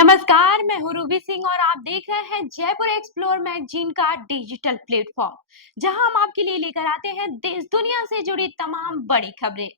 नमस्कार, मैं हूँ रूबी सिंह और आप देख रहे हैं जयपुर एक्सप्लोर मैगजीन का डिजिटल प्लेटफॉर्म, जहां हम आपके लिए लेकर आते हैं देश दुनिया से जुड़ी तमाम बड़ी खबरें।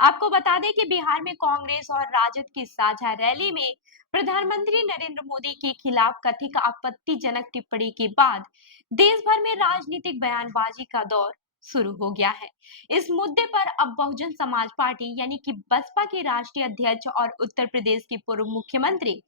आपको बता दें कि बिहार में कांग्रेस और राजद की साझा रैली में प्रधानमंत्री नरेंद्र मोदी के खिलाफ कथित आपत्तिजनक टिप्पणी के बाद देश भर में राजनीतिक बयानबाजी का दौर शुरू हो गया है। इस मुद्दे पर अब बहुजन समाज पार्टी यानी कि बसपा की राष्ट्रीय अध्यक्ष और उत्तर प्रदेश की पूर्व मुख्यमंत्री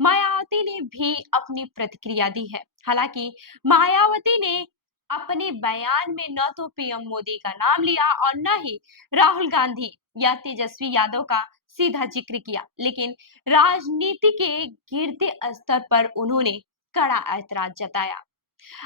मायावती ने भी अपनी प्रतिक्रिया दी है। हालांकि मायावती ने अपने बयान में न तो पीएम मोदी का नाम लिया और न ही राहुल गांधी या तेजस्वी यादव का सीधा जिक्र किया, लेकिन राजनीति के गिरते स्तर पर उन्होंने कड़ा ऐतराज जताया।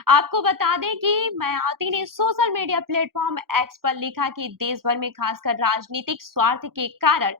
आपको बता दें कि मायावती ने सोशल मीडिया प्लेटफॉर्म एक्स पर लिखा कि देश भर में खासकर राजनीतिक स्वार्थ के कारण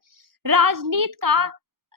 राजनीति का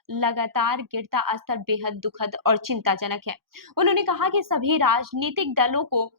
लगातार गिरता स्तर बेहद दुखद और चिंताजनक है। उन्होंने कहा कि सभी राजनीतिक दलों को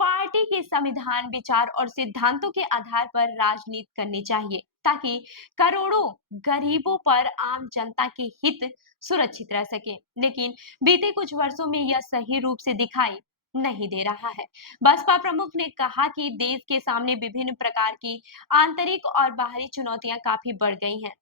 पार्टी के संविधान, विचार और सिद्धांतों के आधार पर राजनीति करनी चाहिए, ताकि करोड़ों गरीबों पर आम जनता के हित सुरक्षित रह सके। लेकिन बीते कुछ वर्षों में यह सही रूप से दिखाई नहीं दे रहा है। बसपा प्रमुख ने कहा कि देश के सामने विभिन्न प्रकार की आंतरिक और बाहरी चुनौतियां काफी बढ़ गई हैं।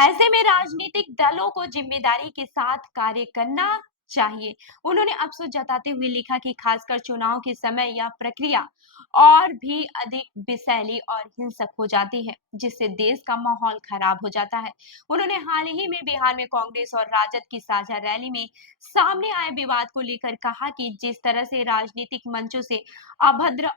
ऐसे में राजनीतिक दलों को जिम्मेदारी के साथ कार्य करना चाहिए। उन्होंने अफसोस जताते हुए लिखा कि खासकर चुनाव के समय यह प्रक्रिया और भी अधिक विषैली और हिंसक हो जाती है, जिससे देश का माहौल खराब हो जाता है। उन्होंने हाल ही में बिहार में कांग्रेस और राजद की साझा रैली में सामने आए विवाद को लेकर कहा कि जिस तरह से राजनीतिक मंचों से अभद्र,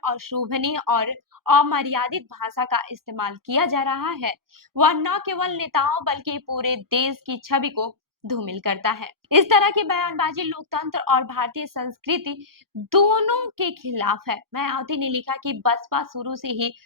अशोभनीय और अमर्यादित भाषा का इस्तेमाल किया जा रहा है, वह न केवल नेताओं बल्कि पूरे देश की छवि को धूमिल करता है। इस तरह की बयानबाजी लोकतंत्र और भारतीय संस्कृति दोनों के खिलाफ है। मायावती ने लिखा कि बसपा शुरू से ही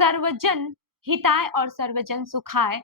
सर्वजन हिताय और सर्वजन सुखाय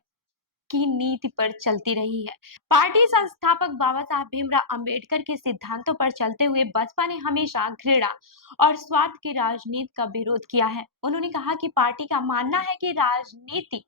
की नीति पर चलती रही है। पार्टी संस्थापक बाबा साहब भीमराव अंबेडकर के सिद्धांतों पर चलते हुए बसपा ने हमेशा घृणा और स्वार्थ की राजनीति का विरोध किया है। उन्होंने कहा कि पार्टी का मानना है कि राजनीति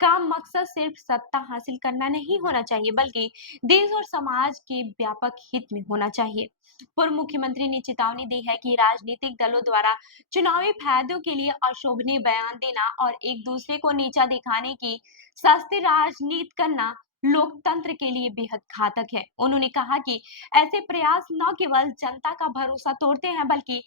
का मकसद सिर्फ सत्ता हासिल करना नहीं होना चाहिए, बल्कि देश और समाज के व्यापक हित में होना चाहिए। पूर्व मुख्यमंत्री ने चेतावनी दी है कि राजनीतिक दलों द्वारा चुनावी फायदों के लिए अशोभनीय बयान देना और एक दूसरे को नीचा दिखाने की सस्ती राजनीति करना लोकतंत्र के लिए बेहद घातक है। उन्होंने कहा कि ऐसे प्रयास न केवल जनता का भरोसा तोड़ते हैं, बल्कि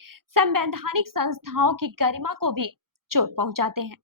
संवैधानिक संस्थाओं की गरिमा को भी चोट पहुंचाते हैं।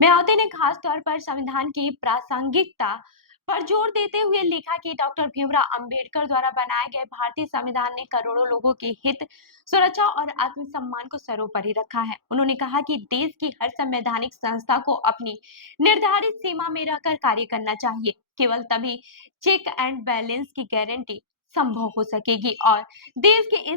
मायावती ने खास तौर पर संविधान की प्रासंगिकता पर जोर देते हुए लिखा कि डॉक्टर भीमराव अंबेडकर द्वारा बनाए गए भारतीय संविधान ने करोड़ों लोगों के हित, सुरक्षा और आत्मसम्मान को सर्वोपरि रखा है। उन्होंने कहा कि देश की हर संवैधानिक संस्था को अपनी निर्धारित सीमा में रहकर कार्य करना चाहिए। केवल तभी चेक एंड बैलेंस की गारंटी संभव हो सकेगी और देश की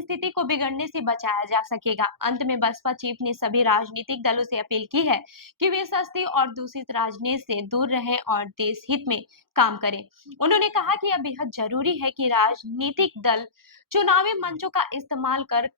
स्थिति को बिगड़ने से बचाया जा सकेगा। अंत में बसपा चीफ ने सभी राजनीतिक दलों से अपील की है कि वे सस्ती और दूषित राजनीति से दूर रहें और देश हित में काम करें। उन्होंने कहा कि यह बेहद जरूरी है कि राजनीतिक दल चुनावी मंचों का इस्तेमाल कर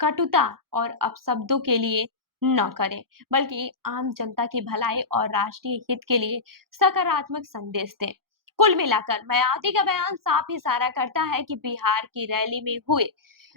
कटुता और अपशब्दों के लिए न करें, बल्कि आम जनता की भलाई और राष्ट्रीय हित के लिए सकारात्मक संदेश दें। कुल मिलाकर मायावती का बयान साफ इशारा करता है कि बिहार की रैली में हुए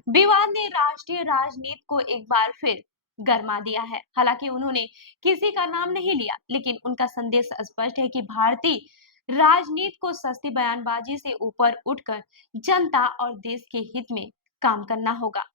विवाद ने राष्ट्रीय राजनीति को एक बार फिर गरमा दिया है। हालांकि उन्होंने किसी का नाम नहीं लिया, लेकिन उनका संदेश स्पष्ट है कि भारतीय राजनीति को सस्ती बयानबाजी से ऊपर उठकर जनता और देश के हित में काम करना होगा।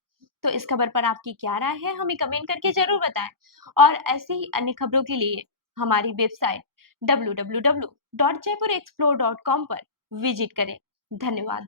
तो इस खबर पर आपकी क्या राय है, हमें कमेंट करके जरूर बताएं और ऐसी ही अन्य खबरों के लिए हमारी वेबसाइट www.jaipurexplore.com पर विजिट करें। धन्यवाद।